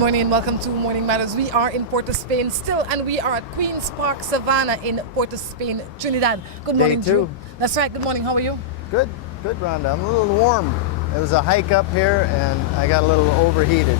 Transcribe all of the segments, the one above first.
morning and welcome to Morning Matters. We are in Port of Spain still, and we are at Queen's Park, Savannah in Port of Spain, Trinidad. Good morning, Day 2. Drew. That's right. Good morning. How are you? Good, Rhonda. I'm a little warm. It was a hike up here, and I got a little overheated.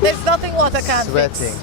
There's nothing water can't Sweating. fix.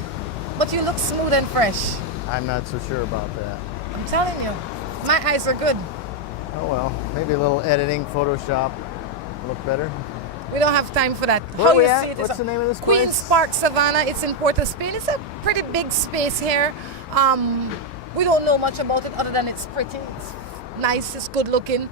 But you look smooth and fresh. I'm not so sure about that. I'm telling you, my eyes are good. Oh well, maybe a little editing, Photoshop, look better. We don't have time for that. Where How are we you at? see it is What's the name of this Queen's place? Park, Savannah. It's in Port of Spain. It's a pretty big space here. We don't know much about it other than it's pretty. It's nice. It's good looking.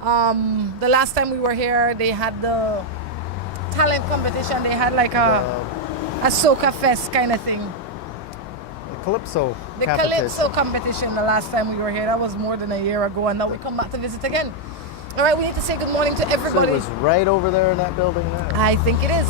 The last time we were here, they had the talent competition. They had like a soca fest kind of thing. The Calypso The competition. Calypso competition the last time we were here. That was more than a year ago, and now we come back to visit again. All right, we need to say good morning to everybody. So it was right over there in that building there. I think it is.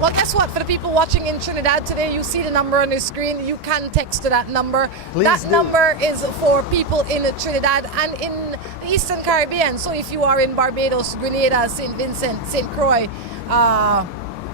Well, guess what? For the people watching in Trinidad today, you see the number on your screen. You can text to that number. Please that do. number is for people in Trinidad and in the Eastern Caribbean. So if you are in Barbados, Grenada, St. Vincent, St. Croix,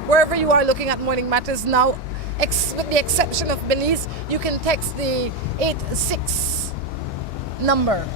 wherever you are looking at Morning Matters now, with the exception of Belize, you can text the 86 number.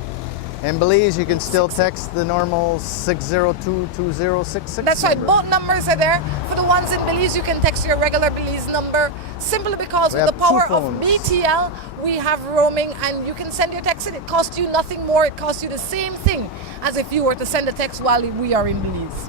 In Belize, you can still text the normal 602-2066. That's right. number. Both numbers are there. For the ones in Belize, you can text your regular Belize number simply because We with the have power two of phones. BTL, we have roaming and you can send your text and it costs you nothing more. It costs you the same thing as if you were to send a text while we are in Belize.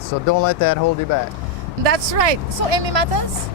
So don't let that hold you back. That's right. So, any matters?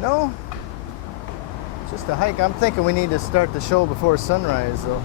No, just a hike. I'm thinking we need to start the show before sunrise, though.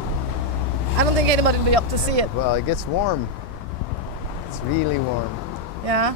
I don't think anybody will be up to see it. Well, it gets warm. It's really warm. Yeah?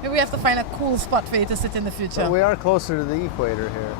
Maybe we have to find a cool spot for you to sit in the future. But we are closer to the equator here.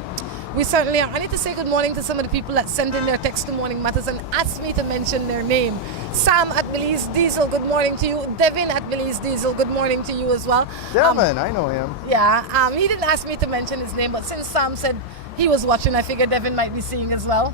We certainly are. I need to say good morning to some of the people that sent in their text to Morning Matters and asked me to mention their name. Sam at Belize Diesel, good morning to you. Devin at Belize Diesel, good morning to you as well. Devin, I know him. Yeah, he didn't ask me to mention his name, but since Sam said he was watching, I figured Devin might be seeing as well.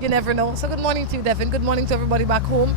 You never know. So good morning to you, Devin. Good morning to everybody back home.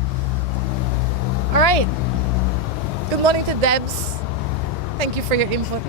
All right. Good morning to Debs. Thank you for your input.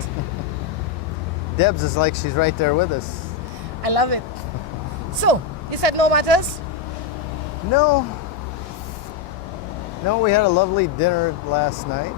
Debs is like she's right there with us. I love it. So, you said no matters? No. No, we had a lovely dinner last night.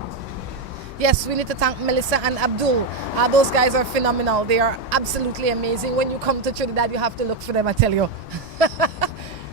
Yes, we need to thank Melissa and Abdul. Those guys are phenomenal. They are absolutely amazing. When you come to Trinidad, you have to look for them, I tell you.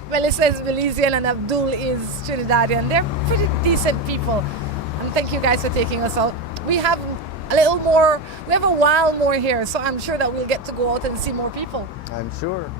Melissa is Belizean and Abdul is Trinidadian. They're pretty decent people. And thank you guys for taking us out. We have a little more, we have a while more here, so I'm sure that we'll get to go out and see more people. I'm sure.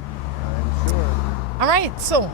All right, so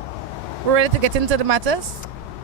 we're ready to get into the matters?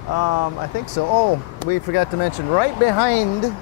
I think so. Oh, we forgot to mention right behind,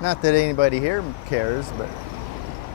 not that anybody here cares, but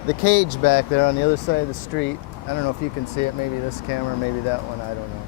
the cage back there on the other side of the street. I don't know if you can see it, maybe this camera, maybe that one, I don't know.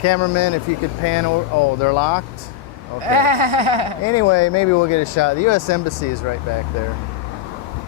Cameraman, if you could pan over, oh, they're locked? Okay. Anyway, maybe we'll get a shot. The U.S. Embassy is right back there.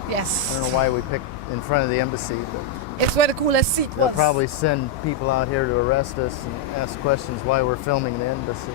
Yes. I don't know why we picked in front of the embassy, but It's where the coolest seat they'll was. probably send people out here to arrest us and ask questions why we're filming the embassy.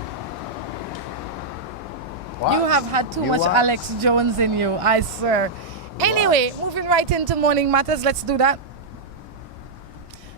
Watch. You have had too You much watch. Alex Jones in you, I swear. Anyway, moving right into Morning Matters, let's do that.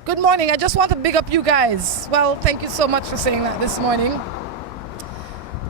Good morning. I just want to big up you guys. Well, thank you so much for saying that this morning.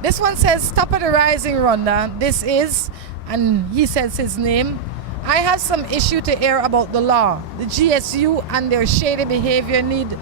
This one says, Top of the Rising, Rhonda. This is, and he says his name, I have some issue to air about the law. The GSU and their shady behavior need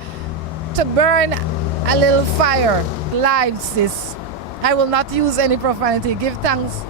to burn a little fire. Live, sis. I will not use any profanity. Give thanks.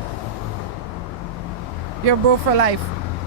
You're bro for life.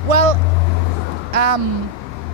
Well,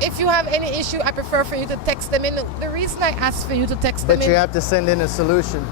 if you have any issue, I prefer for you to text them in. The reason I asked for you to text them But in... you have to send in a solution.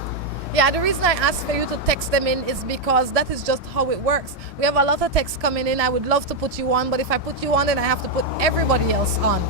Yeah, the reason I asked for you to text them in is because that is just how it works. We have a lot of texts coming in. I would love to put you on, but if I put you on, then I have to put everybody else on.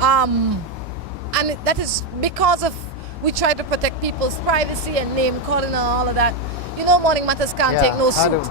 And that is because of we try to protect people's privacy and name calling and all of that. You know Morning Matters can't take no suit.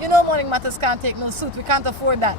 You know Morning Matters can't take no suit. We can't afford that.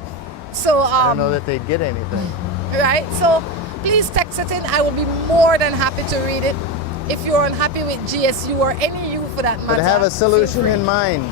So I don't know that they'd get anything. Right? So please text it in. I will be more than happy to read it. If you're unhappy with GSU or any you for that matter. But have a feel solution free. in mind.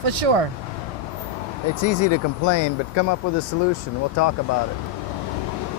For sure. It's easy to complain, but come up with a solution. We'll talk about it.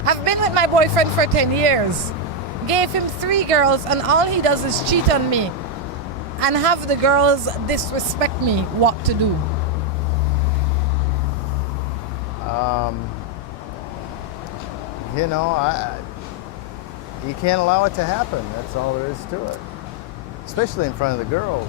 I've been with my boyfriend for 10 years. Gave him 3 girls, and all he does is cheat on me and have the girls disrespect me. What to do? You can't allow it to happen. That's all there is to it. Especially in front of the girls.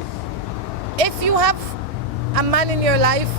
If you have a man in your life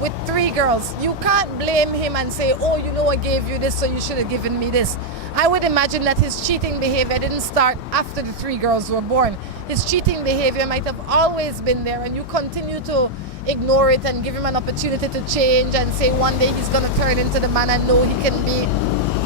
with 3 girls, you can't blame him and say, oh, you know, I gave you this, so you should have given me this. I would imagine that his cheating behavior didn't start after the 3 girls were born. His cheating behavior might have always been there, and you continue to ignore it and give him an opportunity to change and say one day he's going to turn into the man I know he can be.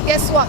Guess what?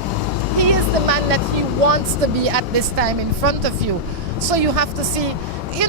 He is the man that he wants to be at this time in front of you. So you have to see,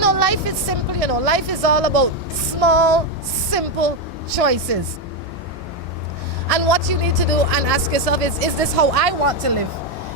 life is simple, life is all about small, simple choices. And what you need to do and ask yourself is this how I want to live?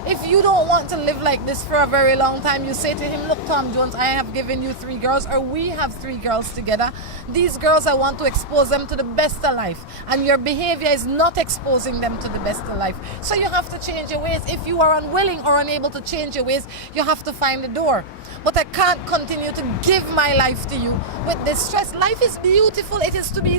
If you don't want to live like this for a very long time, you say to him, look, Tom Jones, I have given you 3 girls, or we have 3 girls together. These girls, I want to expose them to the best of life. And your behavior is not exposing them to the best of life. So you have to change your ways. If you are unwilling or unable to change your ways, you have to find a door. But I can't continue to give my life to you with this stress. Life is beautiful. It is to be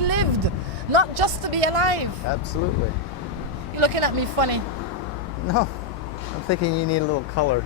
lived, not just to be alive. Absolutely. You're looking at me funny. No. I'm thinking you need a little color.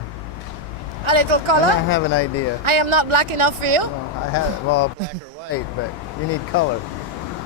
A little color? I have an idea. I am not black enough for you? Well, black or white, but you need color.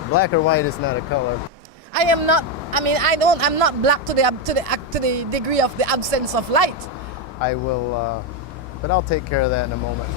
Black or white is not a color. I'm not black to the degree of the absence of light. I will, but I'll take care of that in a moment.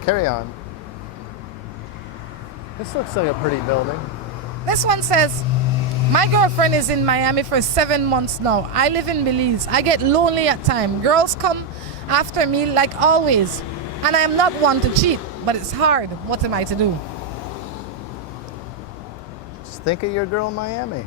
Carry on. This looks like a pretty building. This one says, my girlfriend is in Miami for 7 months now. I live in Belize. I get lonely at times. Girls come after me like always. And I am not one to cheat, but it's hard. What am I to do? Just think of your girl in Miami.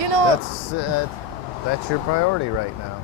That's your priority right now.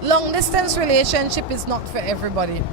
Long distance relationship is not for everybody.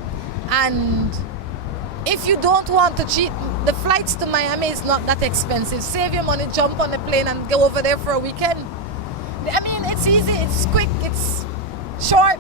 And if you don't want to cheat, the flights to Miami is not that expensive. Save your money, jump on a plane and go over there for a weekend. It's easy, it's quick, it's short.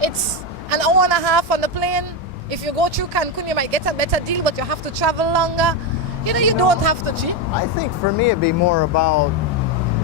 It's an hour and a half on the plane. If you go through Cancun, you might get a better deal, but you have to travel longer. You don't have to cheat. I think for me it'd be more about,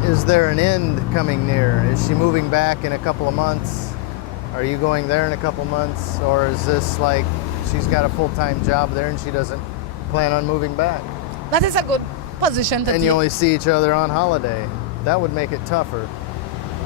is there an end coming near? Is she moving back in a couple of months? Are you going there in a couple of months? Or is this like she's got a full-time job there and she doesn't plan on moving back? That is a good position to take. And you only see each other on holiday. That would make it tougher.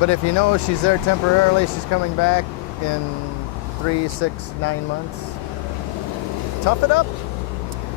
But if you know she's there temporarily, she's coming back in 3, 6, 9 months, tough it up.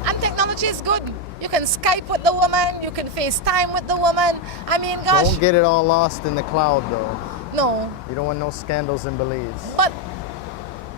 And technology is good. You can Skype with the woman, you can FaceTime with the woman. Gosh. Don't get it all lost in the cloud though. No. You don't want no scandals in Belize. But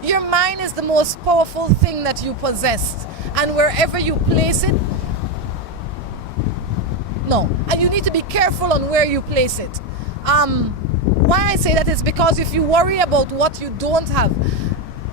your mind is the most powerful thing that you possess. And wherever you place it, no. And you need to be careful on where you place it. Why I say that is because if you worry about what you don't have,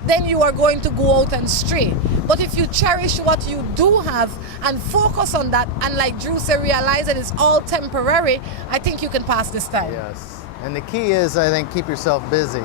then you are going to go out and stray. But if you cherish what you do have and focus on that, and like Drew said, realize that it's all temporary, I think you can pass this time. Yes. And the key is, I think, keep yourself busy.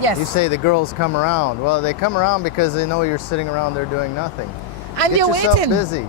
Yes. You say the girls come around. Well, they come around because they know you're sitting around there doing nothing. And you're waiting. Get yourself busy.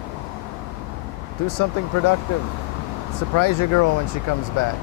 Do something productive. Surprise your girl when she comes back.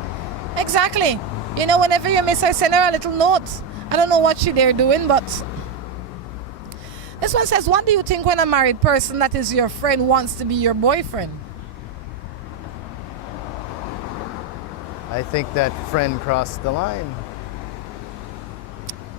Exactly. Whenever you miss her, send her a little note. I don't know what she there doing, but this one says, what do you think when a married person that is your friend wants to be your boyfriend? I think that friend crossed the line.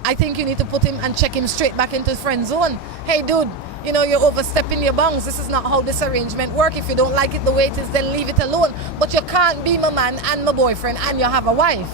I think you need to put him and check him straight back into friend zone. Hey, dude, you're overstepping your bounds. This is not how this arrangement works. If you don't like it the way it is, then leave it alone. But you can't be my man and my boyfriend and you have a wife.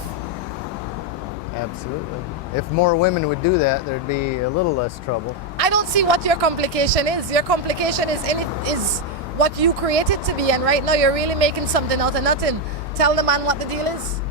Absolutely. If more women would do that, there'd be a little less trouble. I don't see what your complication is. Your complication is what you create it to be, and right now you're really making something out of nothing. Tell the man what the deal is.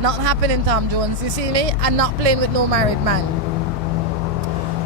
Not happening, Tom Jones. You see me? And not playing with no married man.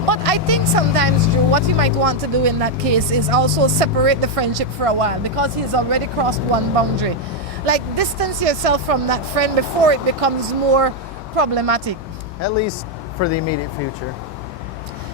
But I think sometimes, Drew, what you might want to do in that case is also separate the friendship for a while, because he's already crossed one boundary. Like, distance yourself from that friend before it becomes more problematic. At least for the immediate future.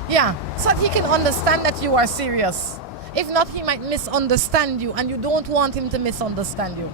Yeah, so that he can understand that you are serious. If not, he might misunderstand you, and you don't want him to misunderstand you.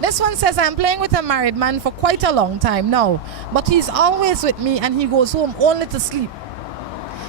This one says, I'm playing with a married man for quite a long time now, but he's always with me and he goes home only to sleep.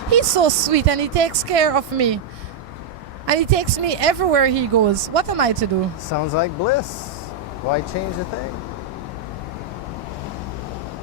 He's so sweet and he takes care of me. And he takes me everywhere he goes. What am I to do? Sounds like bliss. Why change a thing?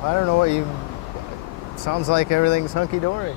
I don't know what you... Sounds like everything's hunky-dory.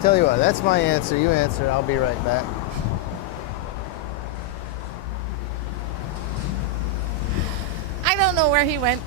Tell you what, that's my answer. You answer. I'll be right back. I don't know where he went,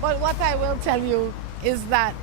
but what I will tell you is that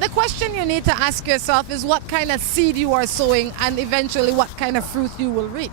the question you need to ask yourself is what kind of seed you are sowing and eventually what kind of fruit you will reap.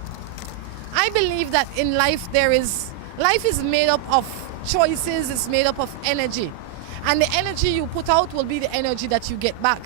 I believe that in life life is made up of choices, it's made up of energy. And the energy you put out will be the energy that you get back.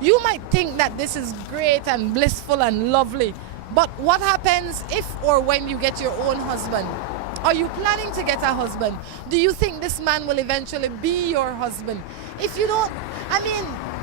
You might think that this is great and blissful and lovely, but what happens if or when you get your own husband? Are you planning to get a husband? Do you think this man will eventually be your husband? If you don't,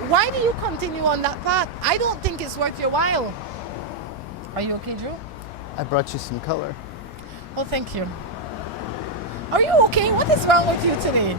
why do you continue on that path? I don't think it's worth your while. Are you okay, Drew? I brought you some color. Oh, thank you. Are you okay? What is wrong with you today?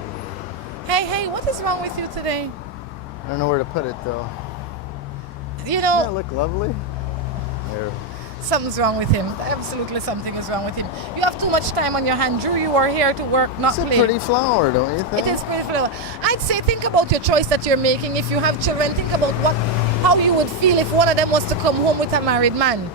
Hey, what is wrong with you today? I don't know where to put it, though. You know... Doesn't that look lovely? There. Something's wrong with him. Absolutely something is wrong with him. You have too much time on your hand. Drew, you are here to work, not play. It's a pretty flower, don't you think? It is pretty flower. I'd say think about your choice that you're making. If you have children, think about how you would feel if one of them was to come home with a married man.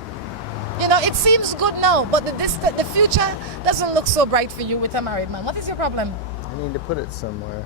You know, it seems good now, but the future doesn't look so bright for you with a married man. What is your problem? I need to put it somewhere.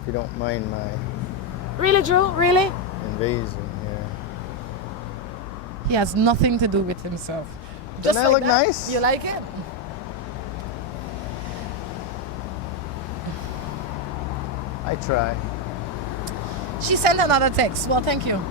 If you don't mind my... Really, Drew? Really? Invasion, yeah. He has nothing to do with himself. Doesn't that look nice? You like it? I try. She sent another text. Well, thank you.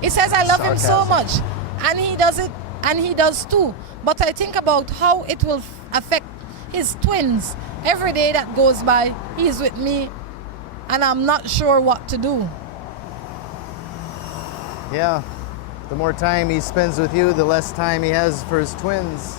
It says, I love him so much. And he does it, and he does too. But I think about how it will affect his twins. Every day that goes by, he's with me, and I'm not sure what to do. Yeah. The more time he spends with you, the less time he has for his twins.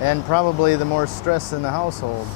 And probably the more stress in the household.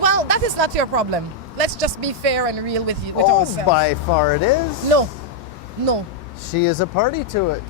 Well, that is not your problem. Let's just be fair and real with you, with ourselves. By far it is. No. She is a party to it.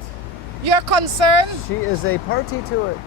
You're concerned? She is a party to it.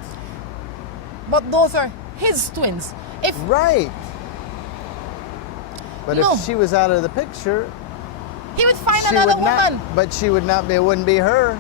But those are his twins. Right. But if she was out of the picture, he would find another woman. But she would not be, it wouldn't be her.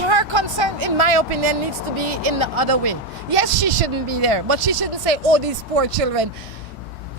Her concern, in my opinion, needs to be in the other way. Yes, she shouldn't be there, but she shouldn't say, oh, these poor children.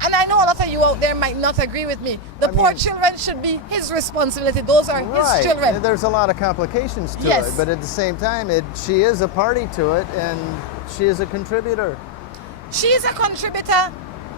And I know a lot of you out there might not agree with me. The poor children should be his responsibility. Those are his children. And there's a lot of complications to it, but at the same time, she is a party to it, and she is a contributor. She is a contributor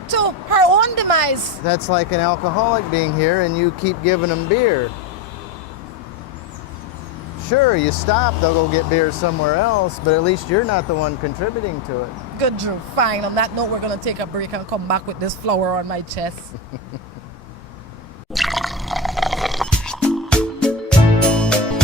to her own demise. That's like an alcoholic being here, and you keep giving them beer. Sure, you stop, they'll go get beer somewhere else, but at least you're not the one contributing to it. Good, Drew. Fine. On that note, we're going to take a break and come back with this flower on my chest.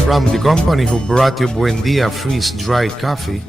From the company who brought you Buen Dia freeze-dried coffee,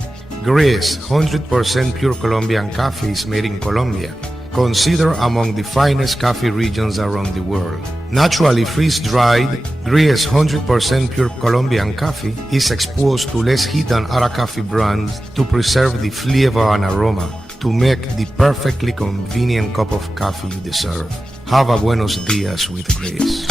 Gris 100% pure Colombian coffee is made in Colombia, considered among the finest coffee regions around the world. Naturally freeze-dried, Gris 100% pure Colombian coffee is exposed to less heat than other coffee brands to preserve the flavor and aroma to make the perfectly convenient cup of coffee you deserve. Have a buenos dias with Grace.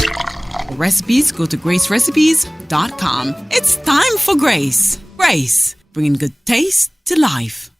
Recipes, go to gracerecipes.com. It's time for Grace. Grace, bringing good taste to life.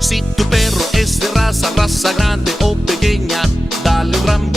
Si tu perro es de raza grande o pequeña, dale un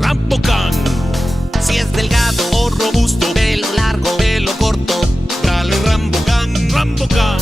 Rambocan. Si es delgado o robusto, Rambucan.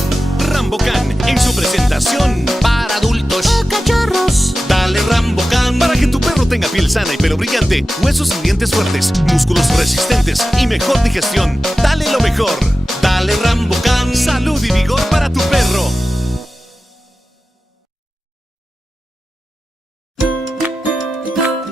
Rambucan en su presentación para adultos o cachorros. Dale Rambucan para que tu perro tenga piel sana y pelo brillante, huesos y dientes fuertes, músculos resistentes y mejor digestión. Dale lo mejor. Dale Rambucan. Salud y vigor para tu perro.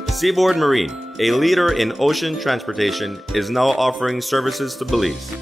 Seaboard Marine, a leader in ocean transportation, is now offering services to Belize.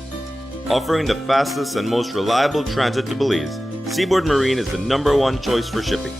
Offering the fastest and most reliable transit to Belize, Seaboard Marine is the #1 choice for shipping.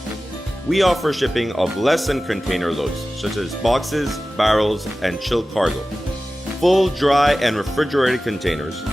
We offer shipping of less than container loads, such as boxes, barrels, and chilled cargo, full, dry, and refrigerated containers,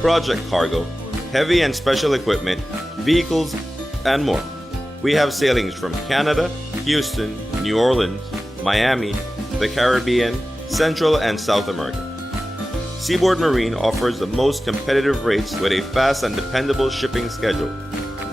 project cargo, heavy and special equipment, vehicles, and more. We have sailings from Canada, Houston, New Orleans, Miami, the Caribbean, Central and South America. Seaboard Marine offers the most competitive rates with a fast and dependable shipping schedule,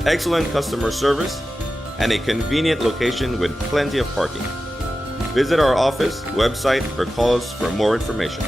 excellent customer service, and a convenient location with plenty of parking. Visit our office, website, or call us for more information.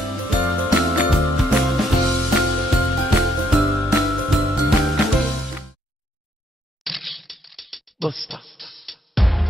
Buster.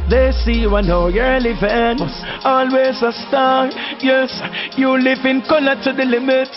They see you and how you're living. Always a star. Yes, you live in color to the limit.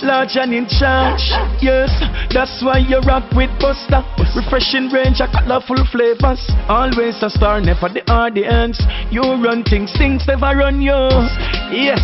Large and in charge. Yes, that's why you rock with Buster. Refreshing range of colorful flavors. Always a star, never the audience. You run things never run you. Yes,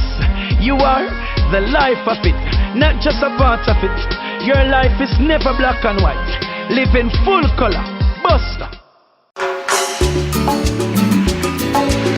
you are the life of it, not just a part of it. Your life is never black and white. Live in full color. Buster.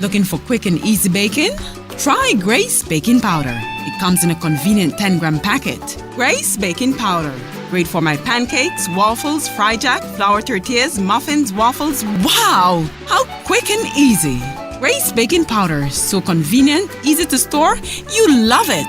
Looking for quick and easy baking? Try Grace Baking Powder. It comes in a convenient 10-gram packet. Grace Baking Powder. Great for my pancakes, waffles, fry jack, flour tortillas, muffins, waffles. Wow! How quick and easy. Grace Baking Powder. So convenient, easy to store. You love it.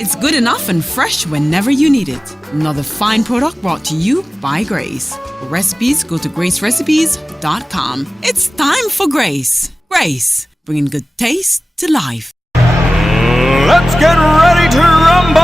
It's good enough and fresh whenever you need it. Another fine product brought to you by Grace. For recipes, go to gracerecipes.com. It's time for Grace. Grace, bringing good taste to life. Let's get ready to rumble!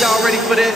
Y'all ready for this?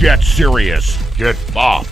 Get serious. Get bopped.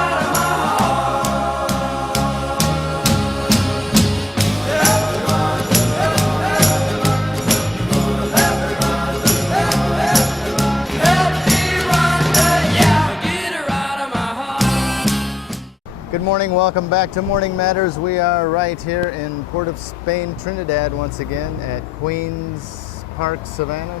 Good morning, welcome back to Morning Matters. We are right here in Port of Spain, Trinidad, once again at Queen's Park, Savannah.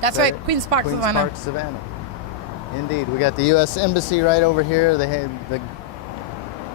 That's right, Queen's Park, Queen's Savannah. Park, Savannah. Indeed, we got the U.S. Embassy right over here. The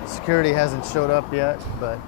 security hasn't showed up yet, but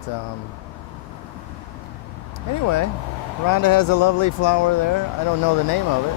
anyway, Rhonda has a lovely flower there. I don't know the name of it.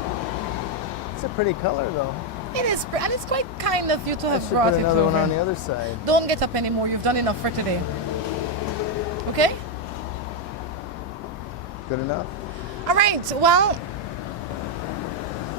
It's a pretty color, though. It is, and it's quite kind of you to have I should brought put it another over. one on the other side. Don't get up anymore. You've done enough for today. Okay? Good enough? All right. Well,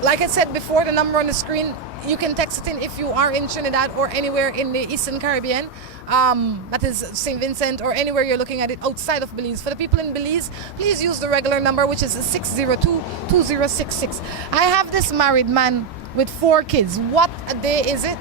like I said before, the number on the screen, you can text it in if you are in Trinidad or anywhere in the Eastern Caribbean. That is St. Vincent or anywhere you're looking at it outside of Belize. For the people in Belize, please use the regular number, which is 602-2066. I have this married man with 4 kids. What a day is it?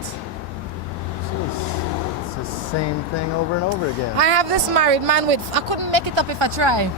Jeez, it's the same thing over and over again. I have this married man with, I couldn't make it up if I try.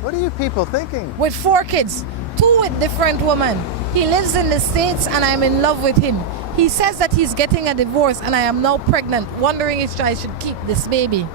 What are you people thinking? With 4 kids, 2 with different women. He lives in the States and I'm in love with him. He says that he's getting a divorce and I am now pregnant, wondering if I should keep this baby.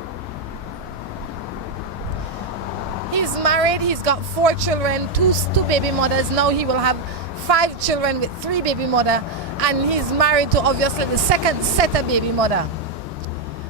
He's married married. He's got 4 children, two baby mothers. Now he will have 5 children with 3 baby mother, and he's married to obviously the second set of baby mother.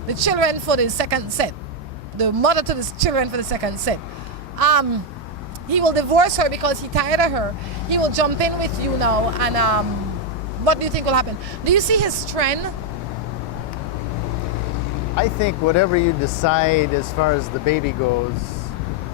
The children for the second set. The mother to the children for the second set. He will divorce her because he tired of her. He will jump in with you now, and what do you think will happen? Do you see his trend? I think whatever you decide as far as the baby goes,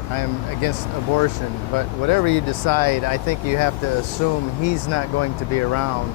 I am against abortion, but whatever you decide, I think you have to assume he's not going to be around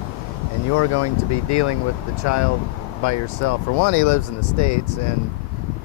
and you're going to be dealing with the child by yourself. For one, he lives in the States, and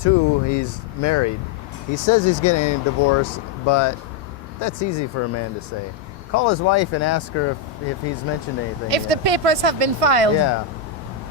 2, he's married. He says he's getting a divorce, but that's easy for a man to say. Call his wife and ask her if he's mentioned anything. If yet. the papers have been filed. Yeah.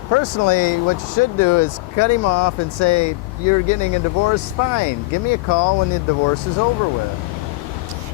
Personally, what you should do is cut him off and say, you're getting a divorce, fine. Give me a call when the divorce is over with.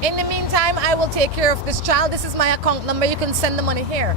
In the meantime, I will take care of this child. This is my account number. You can send the money here.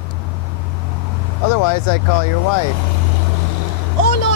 Otherwise, I call your wife. Oh, no.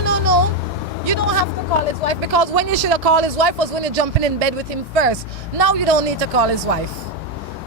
You don't have to call his wife, because when you should have called his wife was when you're jumping in bed with him first. Now you don't need to call his wife.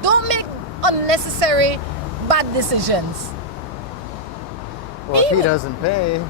Don't make unnecessary bad decisions. Well, if he doesn't pay.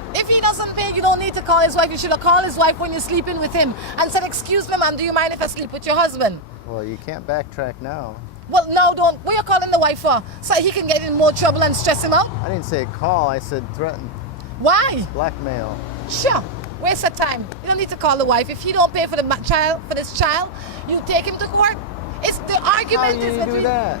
If he doesn't pay, you don't need to call his wife. You should have called his wife when you're sleeping with him and said, excuse me, ma'am, do you mind if I sleep with your husband? Well, you can't backtrack now. Well, no, don't. What are you calling the wife for? So he can get in more trouble and stress him out? I didn't say call, I said threaten. Why? Blackmail. Sure. Waste of time. You don't need to call the wife. If he don't pay for the child, for this child, you take him to court. It's the argument How do you do that?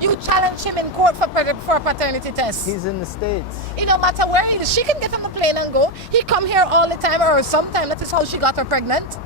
You challenge him in court for a paternity test. He's in the States. It don't matter where he is. She can get on the plane and go. He come here all the time, or sometime. That is how she got her pregnant.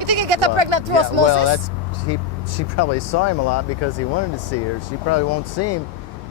You think he get her pregnant through osmosis? Well, she probably saw him a lot because he wanted to see her. She probably won't see him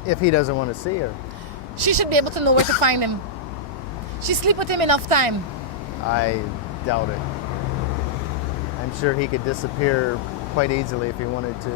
if he doesn't want to see her. She should be able to know where to find him. She sleep with him enough time. I doubt it. I'm sure he could disappear quite easily if he wanted to.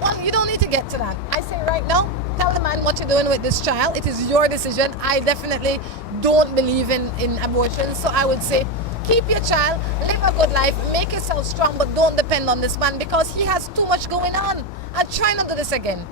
Well, you don't need to get to that. I say right now, tell the man what you're doing with this child. It is your decision. I definitely don't believe in abortion. So I would say, keep your child, live a good life, make yourself strong, but don't depend on this man because he has too much going on. And try not to do this again.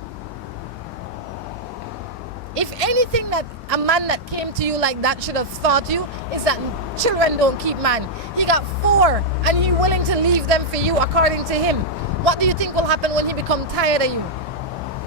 If anything that a man that came to you like that should have thought you is that children don't keep man. He got 4 and he's willing to leave them for you according to him. What do you think will happen when he becomes tired of you?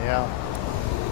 Yeah.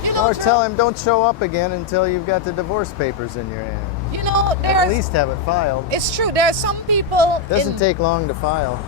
You know, or tell him don't show up again until you've got the divorce papers in your hand. You know, at least have it filed. It's true. There are some people. Doesn't take long to file.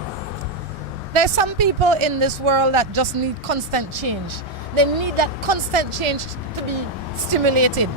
There's some people in this world that just need constant change. They need that constant change to be stimulated.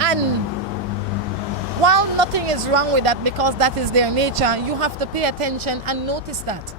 And while nothing is wrong with that because that is their nature, you have to pay attention and notice that.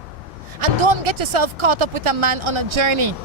And don't get yourself caught up with a man on a journey.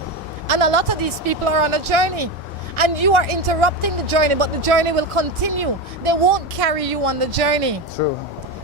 And a lot of these people are on a journey. And you are interrupting the journey, but the journey will continue. They won't carry you on the journey. True.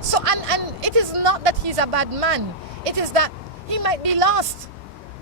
So, and it is not that he's a bad man. It is that he might be lost.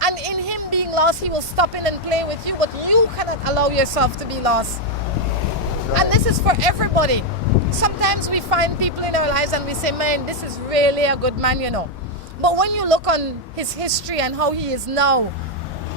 And in him being lost, he will stop in and play with you, but you cannot allow yourself to be lost. Right. And this is for everybody. Sometimes we find people in our lives and we say, man, this is really a good man, you know. But when you look on his history and how he is now,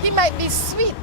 he might be sweet.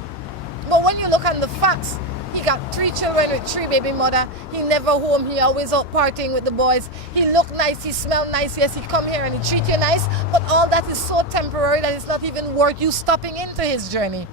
But when you look on the facts, he got 3 children with 3 baby mother. He never home. He always out partying with the boys. He look nice. He smell nice. Yes, he come here and he treat you nice. But all that is so temporary that it's not even worth you stopping into his journey.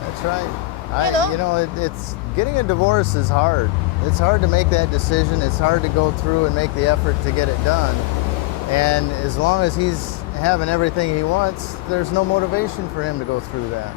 That's right. You know, it's getting a divorce is hard. It's hard to make that decision. It's hard to go through and make the effort to get it done. And as long as he's having everything he wants, there's no motivation for him to go through that.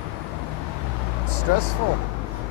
It's stressful.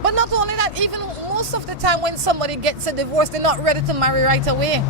But not only that, even most of the time when somebody gets a divorce, they're not ready to marry right away.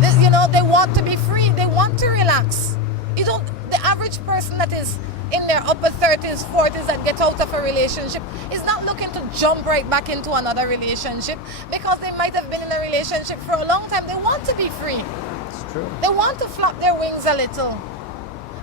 They want to be free. They want to relax. The average person that is in their upper 30s, 40s that get out of a relationship is not looking to jump right back into another relationship because they might have been in a relationship for a long time. They want to be free. It's true. They want to flap their wings a little.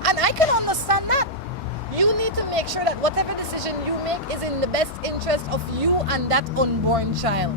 And I can understand that. You need to make sure that whatever decision you make is in the best interest of you and that unborn child.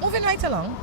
Moving right along.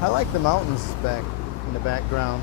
I like the mountains back in the background.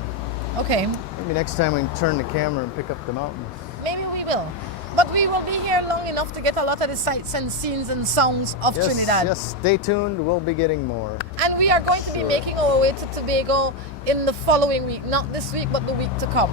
Okay, Maybe next time we can turn the camera and pick up the mountains. maybe we will. But we will be here long enough to get a lot of the sights and scenes and sounds of Yes, Trinidad. yes, stay tuned. We'll be getting more. And we are going to be Sure. making our way to Tobago in the following week. Not this week, but the week to come.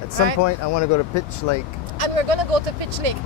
At some Right. point, I want to go to Pitch Lake. And we're going to go to Pitch Lake.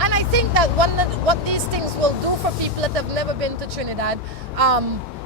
And I think that what these things will do for people that have never been to Trinidad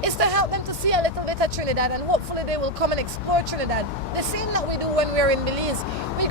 is to help them to see a little bit of Trinidad, and hopefully they will come and explore Trinidad. The same that we do when we're in Belize. We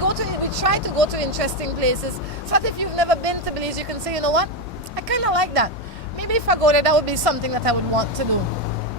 try to go to interesting places, so that if you've never been to Belize, you can say, you know what, I kind of like that. Maybe if I go there, that would be something that I would want to do.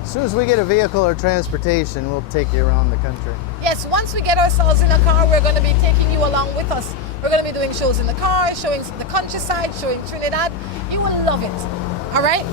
As soon as we get a vehicle or transportation, we'll take you around the country. Yes, once we get ourselves in a car, we're going to be taking you along with us. We're going to be doing shows in the car, showing the countryside, showing Trinidad. You will love it. All right?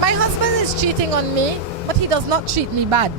My husband is cheating on me, but he does not treat me bad.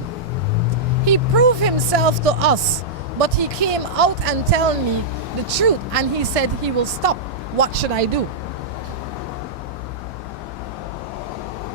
He proved himself to us, but he came out and told me the truth, and he said he will stop. What should I do?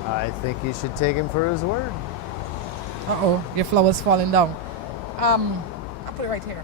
I think you should take him for his word. Uh-oh, your flower's falling down. I'll put it right here.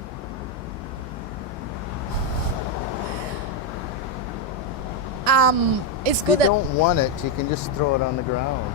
It's If good you that don't want it, you can just throw it on the ground.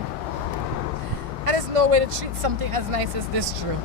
there is no way to treat something as nice as this true.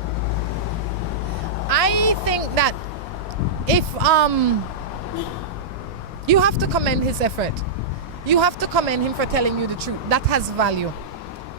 I think that if you have to commend his effort. You have to commend him for telling you the truth. That has value.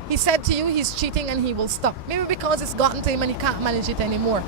He said to you he's cheating and he will stop. Maybe because it's gotten to him and he can't manage it anymore.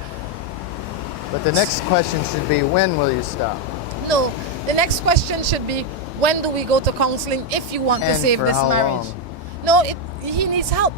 But the next question should be, when will you stop? No, the next question should be, when do we go to counseling if you want to And save for this how marriage? long? No, he needs help.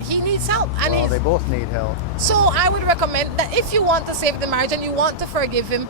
He needs help. And Well, he's, they both need help. so I would recommend that if you want to save the marriage and you want to forgive him,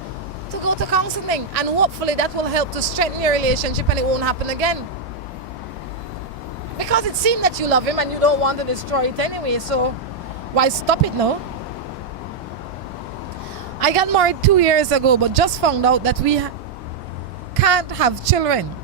to go to counseling, and hopefully that will help to strengthen your relationship and it won't happen again. Because it seems that you love him and you don't want to destroy it anyway, so why stop it now? I got married 2 years ago, but just found out that we can't have children.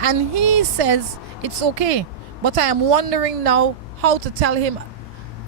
And he says it's okay, but I am wondering now how to tell him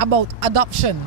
about adoption.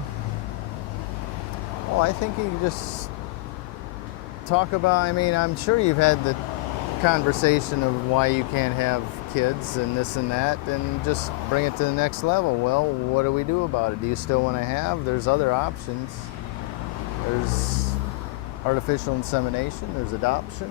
Well, I think you just talk about, I mean, I'm sure you've had the conversation of why you can't have kids and this and that, and just bring it to the next level. Well, what do we do about it? Do you still want to have? There's other options. There's artificial insemination, there's adoption.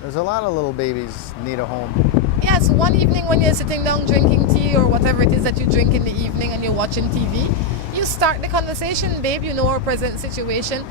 There's a lot of little babies need a home. Yes, one evening when you're sitting down drinking tea or whatever it is that you drink in the evening and you're watching TV, you start the conversation, babe, you know our present situation.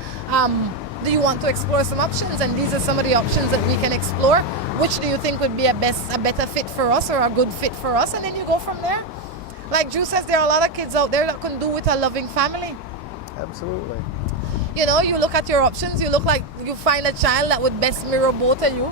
Do you want to explore some options? And these are some of the options that we can explore. Which do you think would be a better fit for us or a good fit for us? And then you go from there. Like Drew says, there are a lot of kids out there that can do with a loving family. Absolutely. You know, you look at your options, you look like you find a child that would best mirror both of you,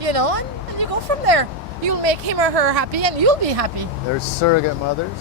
you know, and you go from there. You'll make him or her happy and you'll be happy. There's surrogate mothers.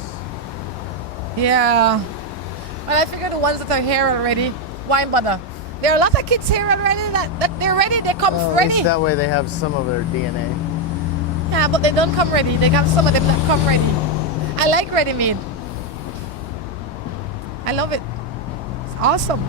Yeah. But I figure the ones that are here already, why bother? There are a lot of kids here already that they're ready, they come Well, at ready. least that way they have some of their DNA. Yeah, but they don't come ready. They have some of them that come ready. I like ready-made. I love it. It's awesome.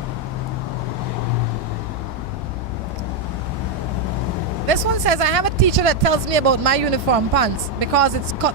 This one says, I have a teacher that tells me about my uniform pants because it's cut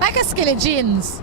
like a skinny jeans.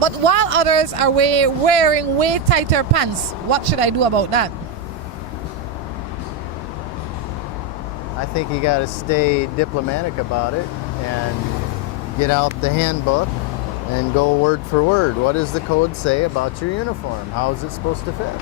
But while others are wearing way tighter pants, what should I do about that? I think you got to stay diplomatic about it and get out the handbook and go word for word. What does the code say about your uniform? How is it supposed to fit?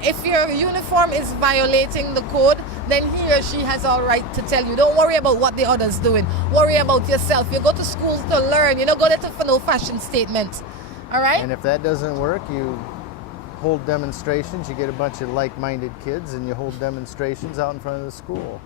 If your uniform is violating the code, then he or she has all right to tell you. Don't worry about what the other's doing. Worry about yourself. You go to school to learn. You don't go there for no fashion statements. All right? And if that doesn't work, you hold demonstrations. You get a bunch of like-minded kids and you hold demonstrations out in front of the school.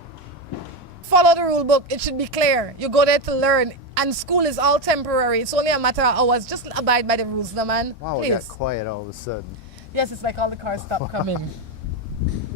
Follow the rule book. It should be clear. You go there to learn. And school is all temporary. It's only a matter of hours. Just abide by the rules, no man. Wow, Please. we got quiet all of a sudden. Yes, it's like all the cars stop coming.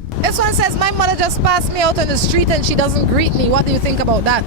This one says, my mother just passed me out on the street and she doesn't greet me. What do you think about that?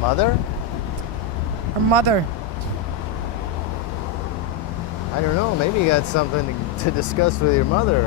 Mother? Her mother. I don't know. Maybe you got something to discuss with your mother.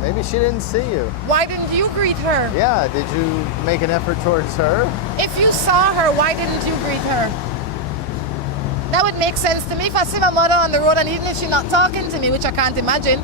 Maybe she didn't see you. Why didn't you greet her? Yeah, did you make an effort towards her? If you saw her, why didn't you greet her? That would make sense to me. If I see my mother on the road and even if she's not talking to me, which I can't imagine,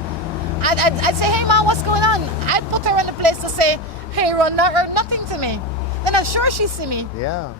I'd say, hey, Mom, what's going on? I'd put her in a place to say, hey, Rhonda, or nothing to me. Then I'm sure she'd see me. Yeah.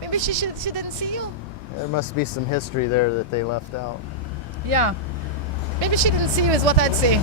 Maybe she didn't see you. There must be some history there that they left out. Yeah. Maybe she didn't see you is what I'd say.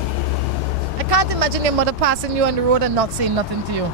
I can't imagine your mother passing you on the road and not saying nothing to you.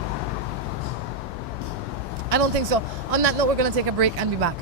I don't think so. On that note, we're going to take a break and be back.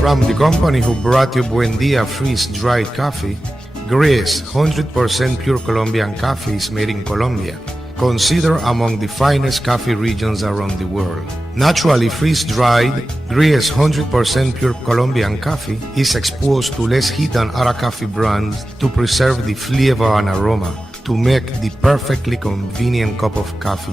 From the company who brought you Buendia freeze-dried coffee, Gris 100% pure Colombian coffee is made in Colombia, considered among the finest coffee regions around the world. Naturally freeze-dried, Gris 100% pure Colombian coffee is exposed to less heat than other coffee brands to preserve the flavor and aroma to make the perfectly convenient cup of coffee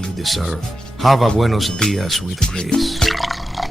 you deserve. Have a buenos dias with Gris.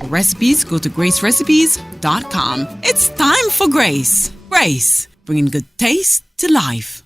Recipes, go to gracerecipes.com. It's time for Grace. Grace, bringing good taste to life.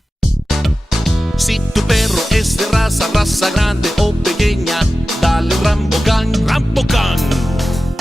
Si tu perro es de raza grande o pequeña, dale Rambocan, Rambocan.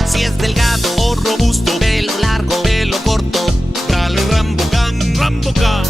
Si es delgado o robusto, pelo largo, pelo corto, dale Rambocan, Rambocan.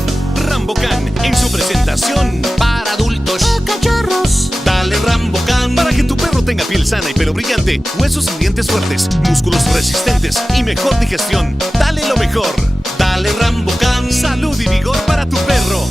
Rambocan en su presentación para adultos o cachorros. Dale Rambocan para que tu perro tenga piel sana y pelo brillante, huesos y dientes fuertes, músculos resistentes y mejor digestión. Dale lo mejor. Dale Rambocan. Salud y vigor para tu perro.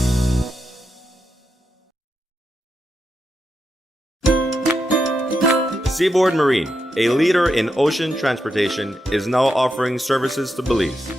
Seaboard Marine, a leader in ocean transportation, is now offering services to Belize.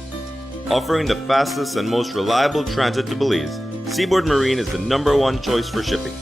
Offering the fastest and most reliable transit to Belize, Seaboard Marine is the #1 choice for shipping.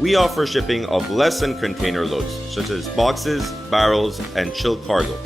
We offer shipping of less than container loads, such as boxes, barrels, and chilled cargo,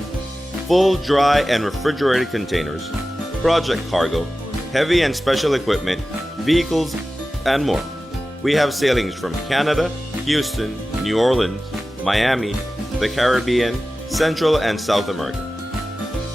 full, dry, and refrigerated containers, project cargo, heavy and special equipment, vehicles, and more. We have sailings from Canada, Houston, New Orleans, Miami, the Caribbean, Central and South America.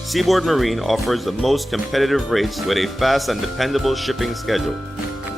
Seaboard Marine offers the most competitive rates with a fast and dependable shipping schedule,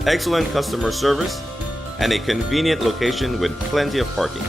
excellent customer service, and a convenient location with plenty of parking.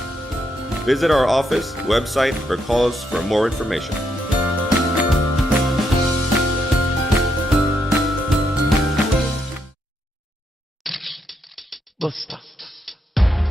Visit our office, website, or call us for more information. Buster.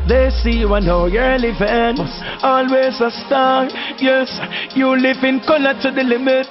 They see you and how you're living. Always a star. Yes, you live in color to the limit.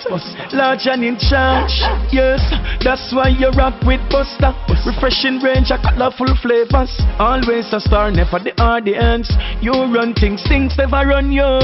Large and in charge. Yes, that's why you rock with Buster. Refreshing range of colorful flavors. Always a star, never the audience. You run things never run you.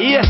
Yes,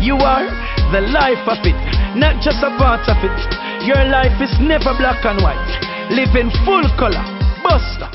you are the life of it, not just a part of it. Your life is never black and white. Live in full color. Buster.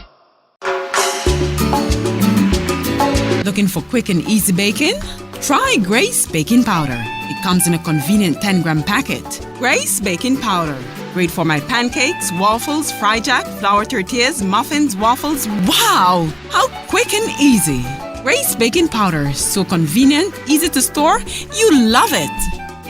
Looking for quick and easy baking? Try Grace Baking Powder. It comes in a convenient 10-gram packet. Grace Baking Powder. Great for my pancakes, waffles, fry jack, flour tortillas, muffins, waffles. Wow! How quick and easy. Grace Baking Powder. So convenient, easy to store. You love it.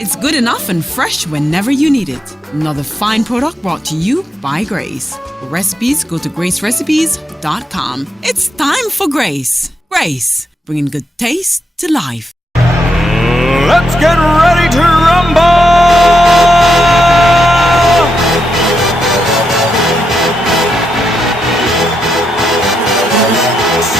It's good enough and fresh whenever you need it. Another fine product brought to you by Grace. For recipes, go to gracerecipes.com. It's time for Grace. Grace, bringing good taste to life. Let's get ready to rumble!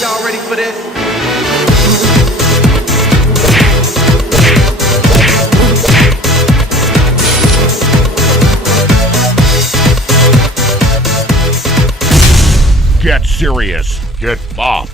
Y'all ready for this? Get serious. Get bopped.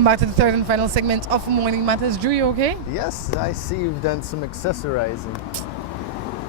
Welcome back to the third and final segment of Morning Matters. Drew, you okay? Yes, I see you've done some accessorizing.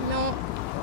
No,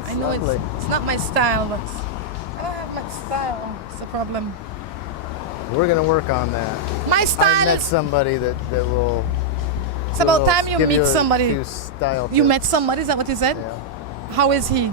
That's I know lovely. it's not my style, but I don't have much style. It's a problem. We're gonna work on that. My I style met is... somebody that will. It's about will time you give meet a somebody. few style You tips. met somebody, is that what you said? Yeah. How is he?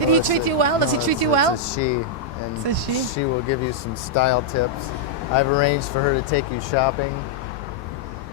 Did he treat you well? Does he treat you well? It's a she, and It's a she? she will give you some style tips. I've arranged for her to take you shopping.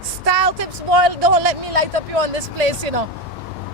Style tips, boy, don't let me light up you on this place, you know.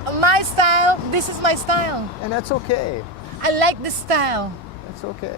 My style, this is my style. And that's okay. I like this style. That's okay.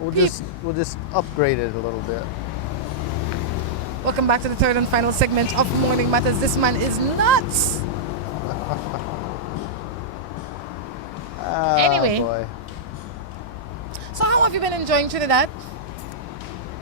We'll Peep. just upgrade it a little bit. Welcome back to the third and final segment of Morning Matters. This man is nuts. Ah, Anyway. boy. So how have you been enjoying Trinidad?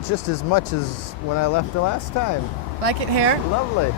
Just as much as when I left the last time. Like it here? Lovely.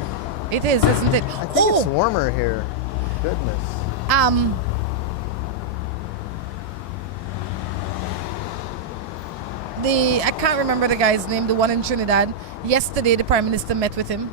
It is, isn't it? I think it's warmer here. Goodness. I can't remember the guy's name, the one in Trinidad. Yesterday, the Prime Minister met with him.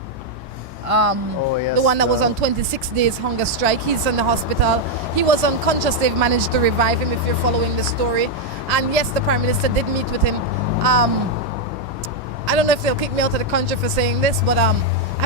Oh, yes. The one that was on 26 days hunger strike. He's in the hospital. He was unconscious. They've managed to revive him, if you're following the story. And yes, the Prime Minister did meet with him. I don't know if they'll kick me out of the country for saying this, but I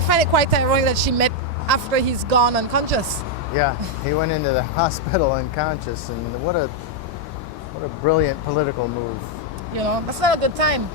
find it quite ironic that she met after he's gone unconscious. Yeah, he went into the hospital unconscious, and what a brilliant political move. You know, that's not a good time.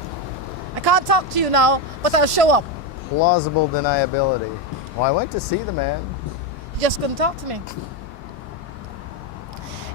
I can't talk to you now, but I'll show up. Plausible deniability. Well, I went to see the man. You just couldn't talk to me.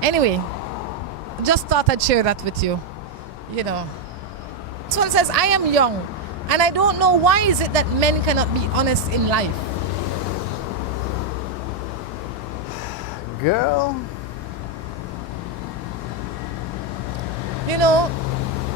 Anyway, just thought I'd share that with you. You know. This one says, I am young, and I don't know why is it that men cannot be honest in life. Girl. You know,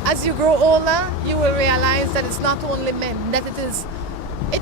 as you grow older, you will realize that it's not only men, that it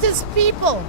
is people.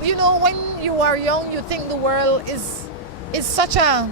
You know, when you are young, you think the world is such a,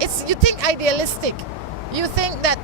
you think idealistic. You think that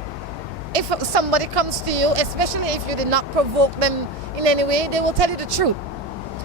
if somebody comes to you, especially if you did not provoke them in any way, they will tell you the truth.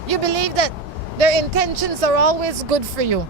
You believe that their intentions are always good for you.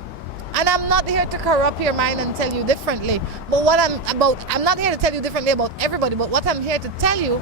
And I'm not here to corrupt your mind and tell you differently. But I'm not here to tell you differently about everybody, but what I'm here to tell you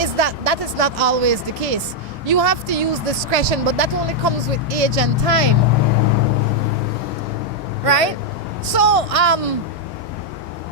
is that is not always the case. You have to use discretion, but that only comes with age and time. Right? So,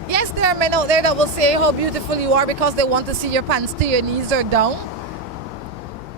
yes, there are men out there that will say how beautiful you are because they want to see your pants to your knees or down.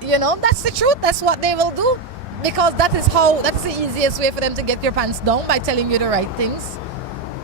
You know, that's the truth. That's what they will do. Because that is the easiest way for them to get your pants down, by telling you the right things.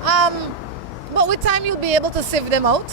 But with time, you'll be able to sieve them out.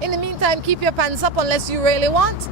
In the meantime, keep your pants up unless you really want.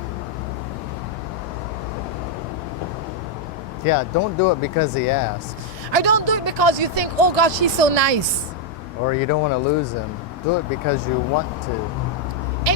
Yeah, don't do it because he asked. Or don't do it because you think, oh gosh, he's so nice. Or you don't want to lose him. Do it because you want to.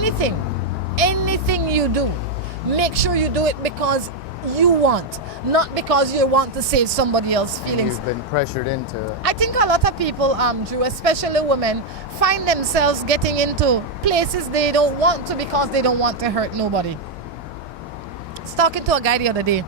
Anything you do, make sure you do it because you want, not because you want to save somebody else's feelings. You've been pressured into it. I think a lot of people, Drew, especially women, find themselves getting into places they don't want to because they don't want to hurt nobody. I was talking to a guy the other day.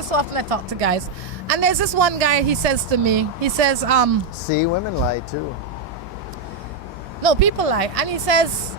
So often I talk to guys. And there's this one guy, he says to me, he says, See, women lie too. no, people lie. And he says,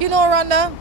you know, Rhonda,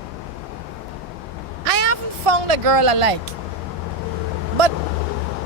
I haven't found a girl I like.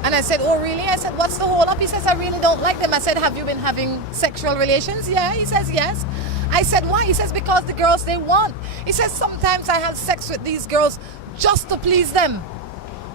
And I said, oh, really? I said, what's the hold up? He says, I really don't like them. I said, have you been having sexual relations? Yeah. He says, yes. I said, why? He says, because the girls they want. He says, sometimes I have sex with these girls just to please them.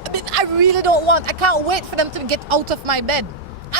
I mean, I really don't want. I can't wait for them to get out of my bed.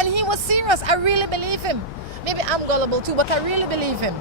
And he was serious. I really believe him. Maybe I'm gullible too, but I really believe him.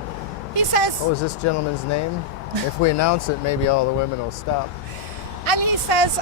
He says... What was this gentleman's name? If we announce it, maybe all the women will stop. And he says,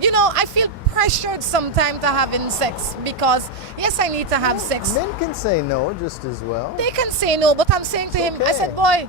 you know, I feel pressured sometimes to having sex because, yes, I need to have sex. Men can say no just as well. They can say no, but I'm saying to him, I said, boy,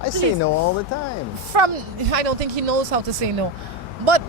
I say no all the time. I don't think he knows how to say no. But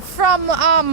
from now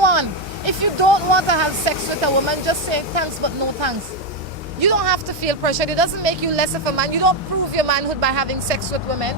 on, if you don't want to have sex with a woman, just say thanks but no thanks. You don't have to feel pressured. It doesn't make you less of a man. You don't prove your manhood by having sex with women.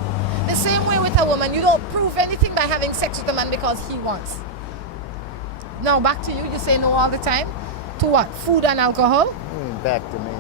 The same way with a woman, you don't prove anything by having sex with a man because he wants. Now back to you. You say no all the time. To what? Food and alcohol? Back to me.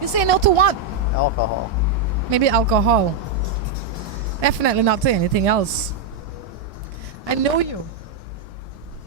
You say no to what? Alcohol. Maybe alcohol. Definitely not to anything else. I know you.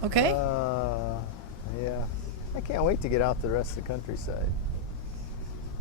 Okay? Yeah. I can't wait to get out to the rest of the countryside.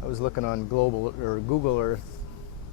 I was looking on Google Earth,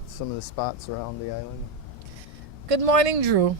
some of the spots around the island. Good morning, Drew.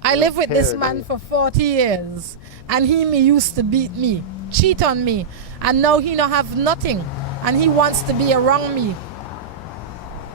I live with this man for 40 years, and he used to beat me, cheat on me, and now he don't have nothing, and he wants to be around me.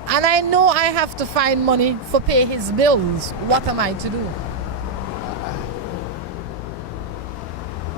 And I know I have to find money for pay his bills. What am I to do?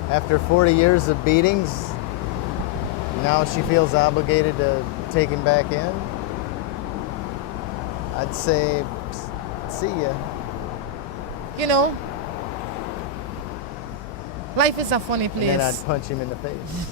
After 40 years of beatings, now she feels obligated to take him back in. I'd say, see ya. You know, life is a funny place. And then I'd punch him in the face.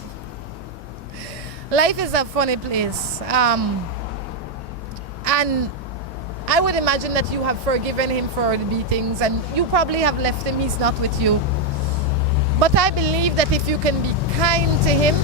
Life is a funny place. And I would imagine that you have forgiven him for the beatings, and you probably have left him, he's not with you. But I believe that if you can be kind to him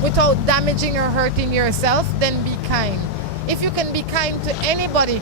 without damaging or hurting yourself, then be kind. If you can be kind to anybody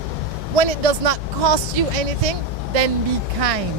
when it does not cost you anything, then be kind.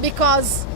Because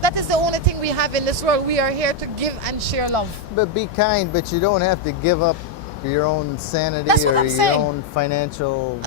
that is the only thing we have in this world. We are here to give and share love. But be kind, but you don't have to give up your own sanity or your own financial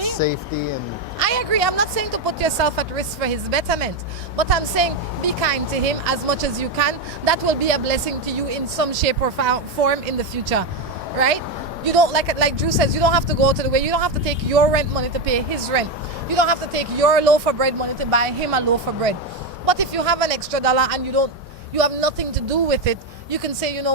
safety. And I agree. I'm not saying to put yourself at risk for his betterment, but I'm saying be kind to him as much as you can. That will be a blessing to you in some shape or form in the future, right? You don't, like Drew says, you don't have to go to the way. You don't have to take your rent money to pay his rent. You don't have to take your loaf of bread money to buy him a loaf of bread. But if you have an extra dollar and you have nothing to do with it, you can say, you know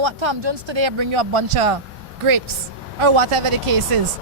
what, Tom Jones, today I bring you a bunch of grapes or whatever the case is.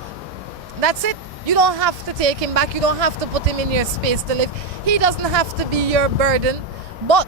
That's it. You don't have to take him back. You don't have to put him in your space to live. He doesn't have to be your burden. But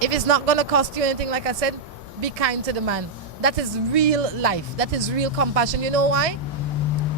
if it's not going to cost you anything, like I said, be kind to the man. That is real life. That is real compassion. You know why?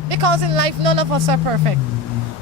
Because in life, none of us are perfect.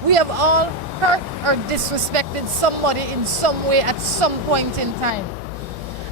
We have all hurt or disrespected somebody in some way at some point in time.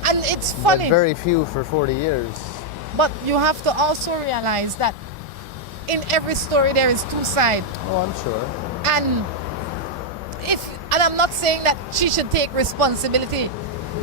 And it's funny. But very few for 40 years. But you have to also realize that in every story there is two sides. Oh, I'm sure. And I'm not saying that she should take responsibility,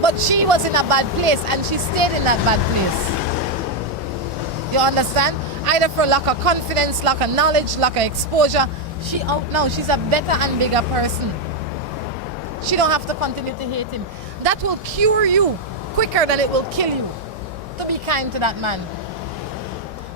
but she was in a bad place and she stayed in that bad place. You understand? Either for lack of confidence, lack of knowledge, lack of exposure. She out now. She's a better and bigger person. She don't have to continue to hate him. That will cure you quicker than it will kill you. To be kind to that man.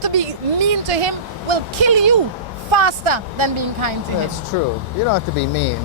To be mean to him will kill you faster than being kind to him. That's true. You don't have to be mean,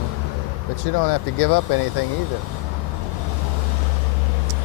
but you don't have to give up anything either.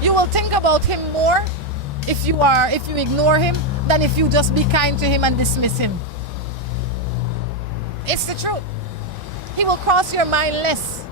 You will think about him more if you ignore him than if you just be kind to him and dismiss him. It's the truth. He will cross your mind less.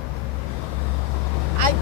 I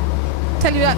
tell you that.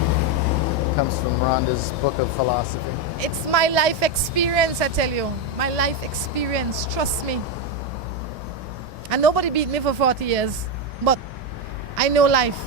Comes from Rhonda's book of philosophy. It's my life experience, I tell you. My life experience, trust me. And nobody beat me for 40 years, but I know life.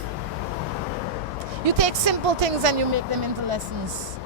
You take simple things and you make them into lessons.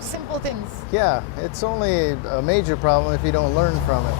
Simple things. Yeah, it's only a major problem if you don't learn from it.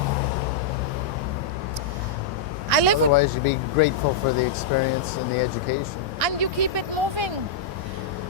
Otherwise, you'd be grateful for the experience and the education. And you keep it moving.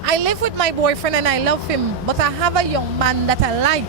I live with my boyfriend and I love him, but I have a young man that I like.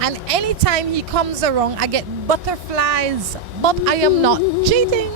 And anytime he comes around, I get butterflies. But I am not cheating.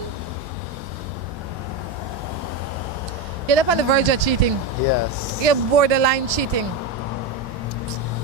You're up on the verge of cheating. Yes. You're borderline cheating.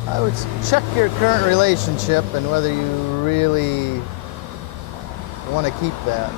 I would check your current relationship and whether you really want to keep that.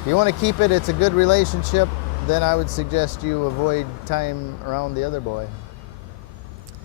If you want to keep it, it's a good relationship, then I would suggest you avoid time around the other boy.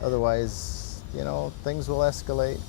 Otherwise, you know, things will escalate.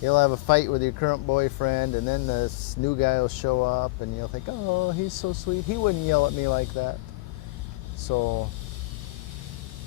You'll have a fight with your current boyfriend, and then this new guy will show up, and you'll think, oh, he's so sweet. He wouldn't yell at me like that. So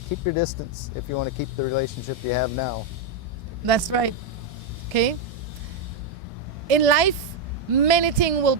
keep your distance if you want to keep the relationship you have now. That's right. Okay? In life, many things will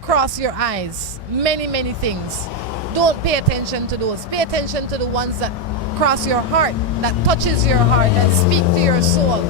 cross your eyes. Many, many things. Don't pay attention to those. Pay attention to the ones that cross your heart, that touches your heart, that speak to your soul.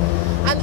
And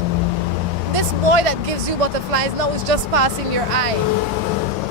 this boy that gives you butterflies now is just passing your eye.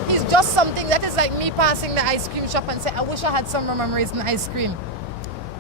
He's just something that is like me passing the ice cream shop and say, I wish I had some memories in ice cream.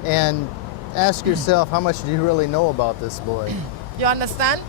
And ask yourself, how much do you really know about this boy? You understand?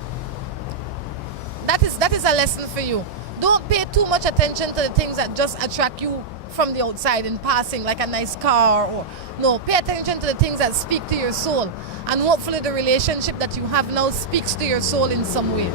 That is a lesson for you. Don't pay too much attention to the things that just attract you from the outside in passing, like a nice car. Or no, pay attention to the things that speak to your soul. And hopefully the relationship that you have now speaks to your soul in some way.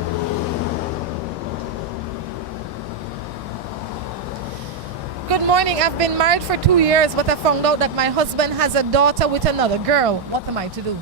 Good morning. I've been married for 2 years, but I found out that my husband has a daughter with another girl. What am I to do?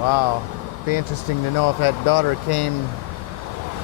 Wow. Be interesting to know if that daughter came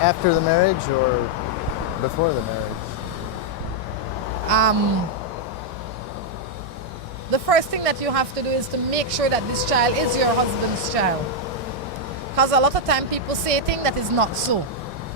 after the marriage or before the marriage. The first thing that you have to do is to make sure that this child is your husband's child. Because a lot of time people say things that is not so.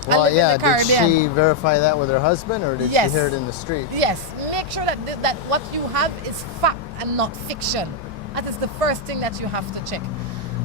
Well, yeah, did she verify that with her husband, or did Yes. she hear it in the street? Yes, make sure that that what you have is fact and not fiction. That is the first thing that you have to check.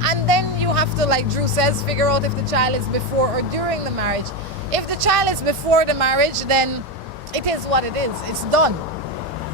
And then you have to, like Drew says, figure out if the child is before or during the marriage. If the child is before the marriage, then it is what it is. It's done.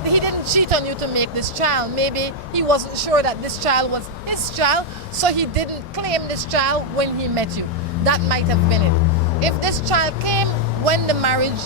He didn't cheat on you to make this child. Maybe he wasn't sure that this child was his child, so he didn't claim this child when he met you. That might have been it. If this child came when the marriage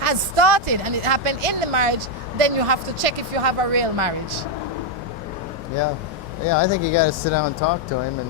has started and it happened in the marriage, then you have to check if you have a real marriage. Yeah. Yeah, I think you got to sit down and talk to him and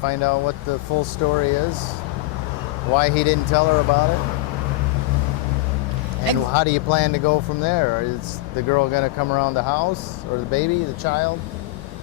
find out what the full story is, why he didn't tell her about it, and how do you plan to go from there? Is the girl going to come around the house, or the baby, the child,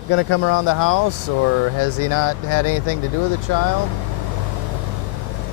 going to come around the house, or has he not had anything to do with the child?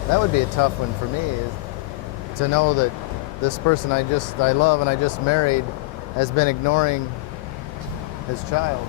That would be a tough one for me, is to know that this person I love and I just married has been ignoring his child.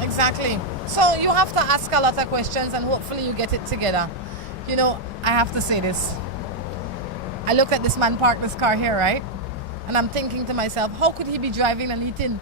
Exactly. So you have to ask a lot of questions and hopefully you get it together. You know, I have to say this. I looked at this man park this car here, right? And I'm thinking to myself, how could he be driving and eating?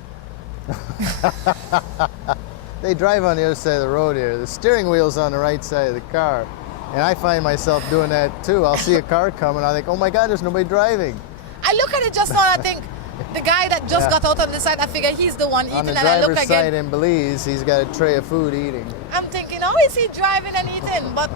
They drive on the other side of the road here. The steering wheel's on the right side of the car. And I find myself doing that too. I'll see a car coming, I think, oh my God, there's nobody driving. I look at it just now and I think, the guy that just got out on the side, I figure he's the one eating. On the and I look driver's again. side in Belize, he's got a tray of food eating. I'm thinking, how is he driving and eating? But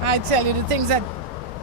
I tell you, the things that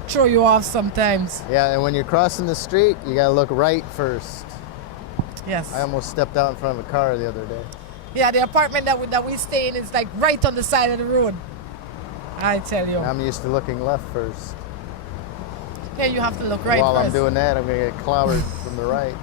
throw you off sometimes. Yeah, and when you're crossing the street, you gotta look right first. Yes. I almost stepped out in front of a car the other day. Yeah, the apartment that we stay in is like right on the side of the road. I tell you. I'm used to looking left first. Yeah, you have to look right While first. I'm doing that, I'm gonna get clobbered from the right.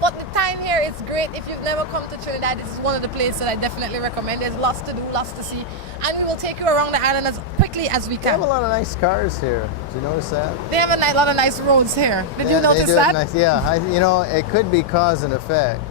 But the time here is great. If you've never come to Trinidad, this is one of the places that I definitely recommend. There's lots to do, lots to see. And we will take you around the island as quickly as we They have can. a lot of nice cars here. Did you notice that? They have a lot of nice roads here. Did you they notice do that? Nice, yeah, you know, it could be cause and effect.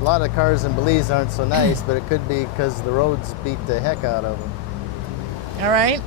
A lot of cars in Belize aren't so nice, but it could be because the roads beat the heck out of them. All right.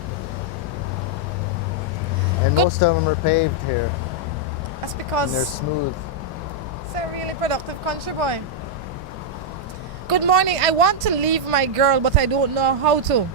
And most of them are paved here, That's and they're because smooth. it's a really productive country boy. Good morning. I want to leave my girl, but I don't know how to.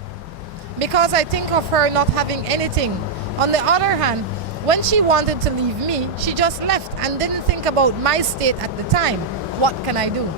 Because I think of her not having anything. On the other hand, when she wanted to leave me, she just left and didn't think about my state at the time. What can I do?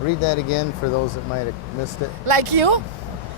Read that again for those that might have missed it. Like you?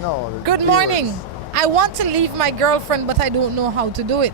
No. the Good viewers. morning. I want to leave my girlfriend, but I don't know how to do it.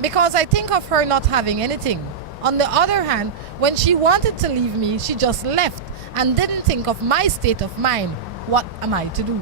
Because I think of her not having anything. On the other hand, when she wanted to leave me, she just left and didn't think of my state of mind. What am I to do?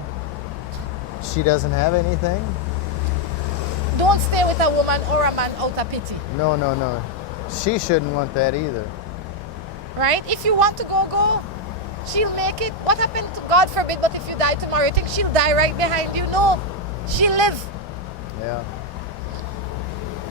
She doesn't have anything? Don't stay with a woman or a man out of pity. No, no, no. She shouldn't want that either. Right? If you want to go, go. She'll make it. What happened to God forbid, but if you die tomorrow, you think she'll die right behind you? No. She'll live. Yeah.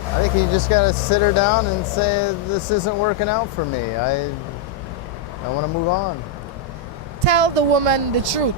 I think you just gotta sit her down and say, this isn't working out for me. I want to move on. Tell the woman the truth.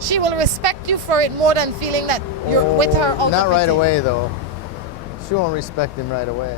She will respect you for it more than feeling that you're with her out Not of right pity. away, though. She won't respect him right away.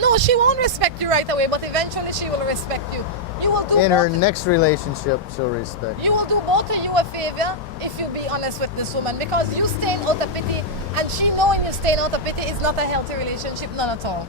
No, she won't respect you right away, but eventually she will respect you. You will do In her both- next relationship, she'll respect. You will do both of you a favor if you be honest with this woman, because you staying out of pity and she knowing you staying out of pity is not a healthy relationship, none at all.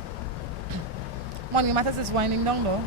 Money Matters is winding down though.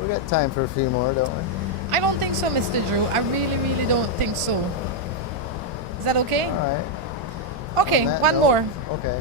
We got time for a few more, don't we? I don't think so, Mr. Drew. I really, really don't think so. Is that okay? All right. Okay, On that one note, more. Okay.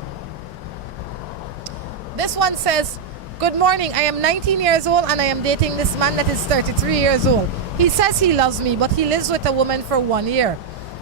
This one says, good morning, I am 19 years old and I am dating this man that is 33 years old. He says he loves me, but he lives with a woman for 1 year.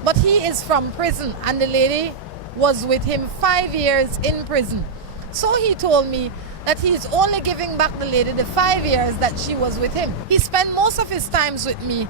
But he is from prison and the lady was with him 5 years in prison. So he told me that he is only giving back the lady the 5 years that she was with him. He spent most of his times with me.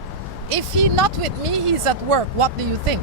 If he not with me, he's at work. What do you think?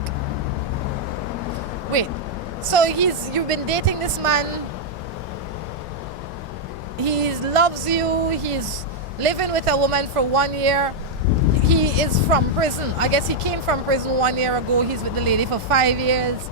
Wait, so you've been dating this man. He loves you. He's living with a woman for 1 year. He is from prison. I guess he came from prison 1 year ago. He's with the lady for 5 years.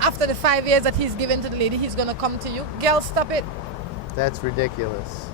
After the 5 years that he's given to the lady, he's gonna come to you. Girl, stop it. That's ridiculous.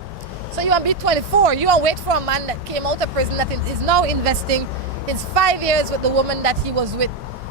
So you want to be 24. You want to wait for a man that came out of prison that is now investing his 5 years with the woman that he was with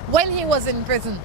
when he was in prison.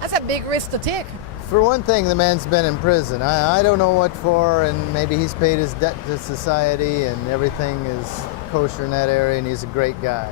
That's a big risk to take. For one thing, the man's been in prison. I don't know what for, and maybe he's paid his debt to society and everything is kosher in that area and he's a great guy.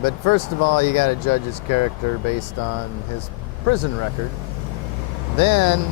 But first of all, you got to judge his character based on his prison record. Then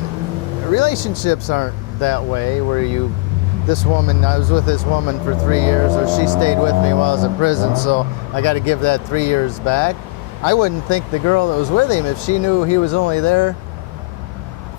relationships aren't that way where I was with this woman for 3 years, or she stayed with me while I was in prison, so I got to give that 3 years back. I wouldn't think the girl that was with him, if she knew he was only there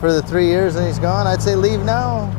for the 3 years and he's gone, I'd say leave now.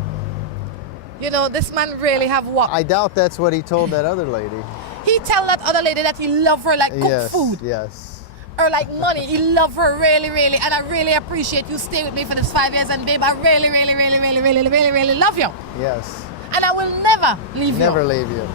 You know, this man really have what? I doubt that's what he told that other lady. He tell that other lady that he love her like cooked food. Yes. Or like money. He love her really, really. And I really appreciate you stay with me for this 5 years. And babe, I really, really, really, really, really, really, really love you. Yes. And I will never leave you. Never leave you.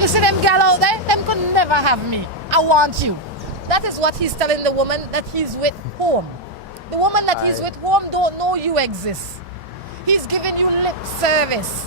You see them gal out there? Them could never have me. I want you. That is what he's telling the woman that he's with home. The woman that he's with home don't know you exist. He's giving you lip service.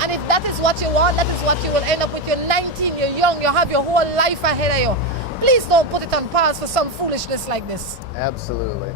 And if that is what you want, that is what you will end up with. You're 19, you're young, you have your whole life ahead of you. Please don't put it on pause for some foolishness like this. Absolutely.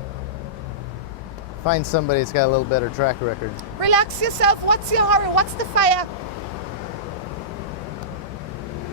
Find somebody that's got a little better track record. Relax yourself. What's your hurry? What's the fire?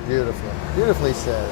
Beautiful. Beautifully said.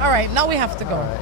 All right, now we have to go. All right.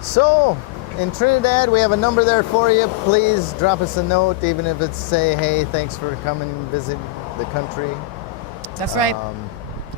So, in Trinidad, we have a number there for you. Please drop us a note, even if it's say, hey, thanks for coming and visiting the country. That's right.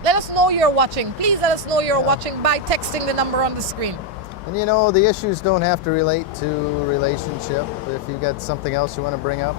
Let us know you're watching. Please let us know you're watching by texting the number on the screen. And you know, the issues don't have to relate to relationship. If you've got something else you want to bring up,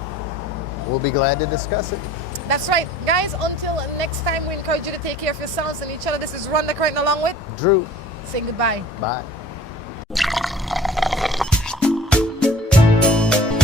we'll be glad to discuss it. That's right. Guys, until next time, we encourage you to take care of yourselves and each other. This is Rhonda Crichton along with Drew. Saying goodbye. Bye.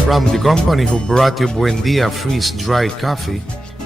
From the company who brought you Buen Dia freeze-dried coffee,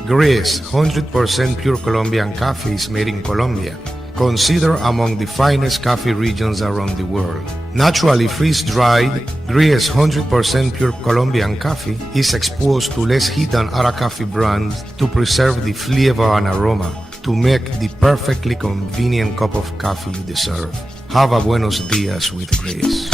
Gris 100% pure Colombian coffee is made in Colombia, considered among the finest coffee regions around the world. Naturally freeze-dried, Gris 100% pure Colombian coffee is exposed to less heat than other coffee brands to preserve the flavor and aroma to make the perfectly convenient cup of coffee you deserve. Have a buenos dias with Grace.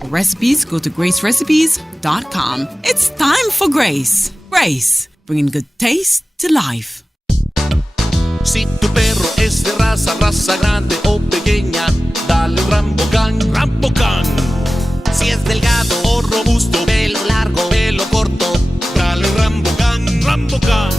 For recipes, go to gracerecipes.com. It's time for Grace. Grace, bringing good taste to life. Si tu perro es de raza grande o pequeña, dale Rambocan, Rambocan. Si es delgado o robusto, pelo largo, pelo corto, dale Rambocan, Rambocan.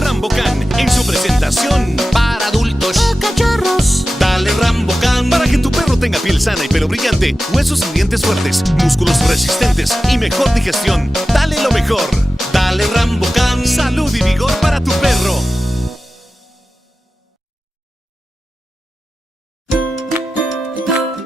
Rambocan en su presentación para adultos o cachorros. Dale Rambocan para que tu perro tenga piel sana y pelo brillante, huesos y dientes fuertes, músculos resistentes y mejor digestión. Dale lo mejor. Dale Rambocan. Salud y vigor para tu perro.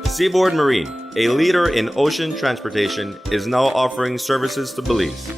Seaboard Marine, a leader in ocean transportation, is now offering services to Belize.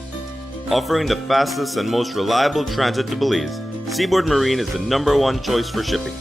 Offering the fastest and most reliable transit to Belize, Seaboard Marine is the #1 choice for shipping.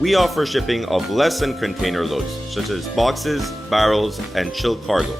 We offer shipping of less than container loads, such as boxes, barrels, and chilled cargo,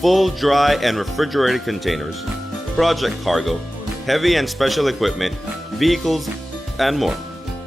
full, dry, and refrigerated containers, project cargo, heavy and special equipment, vehicles, and more.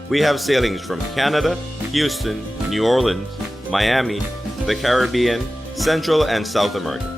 We have sailings from Canada, Houston, New Orleans, Miami, the Caribbean, Central and South America.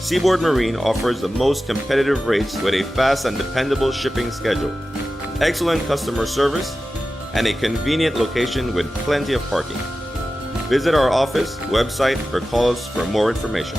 Seaboard Marine offers the most competitive rates with a fast and dependable shipping schedule, excellent customer service, and a convenient location with plenty of parking. Visit our office, website, or call us for more information.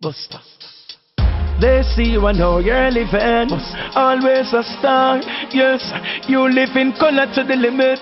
Buster. They see you and how you're living. Always a star. Yes, you live in color to the limit.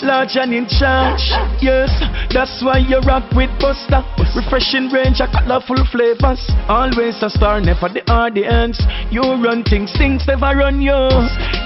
Large and in charge. Yes, that's why you rock with Buster. Refreshing range of colorful flavors. Always a star, never the audience. You run things never run you.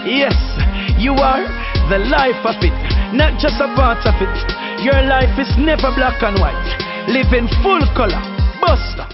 Yes, you are the life of it, not just a part of it. Your life is never black and white. Live in full color. Buster.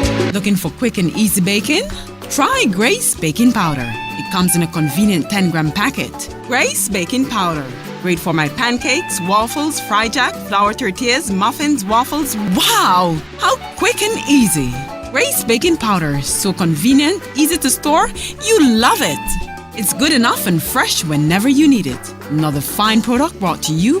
Looking for quick and easy baking? Try Grace Baking Powder. It comes in a convenient 10-gram packet. Grace Baking Powder. Great for my pancakes, waffles, fry jack, flour tortillas, muffins, waffles. Wow! How quick and easy. Grace Baking Powder. So convenient, easy to store. You love it. It's good enough and fresh whenever you need it. Another fine product brought to you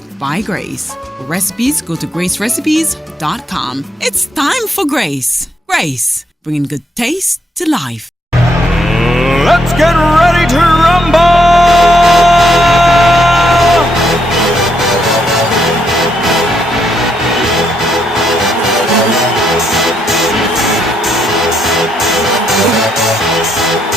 by Grace. For recipes, go to gracerecipes.com. It's time for Grace. Grace, bringing good taste to life. Let's get ready to rumble!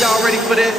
Y'all ready for this?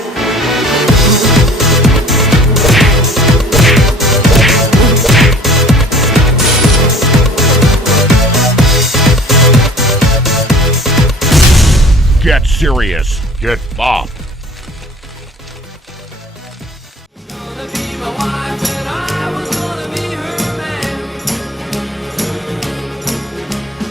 Get serious. Get bopped.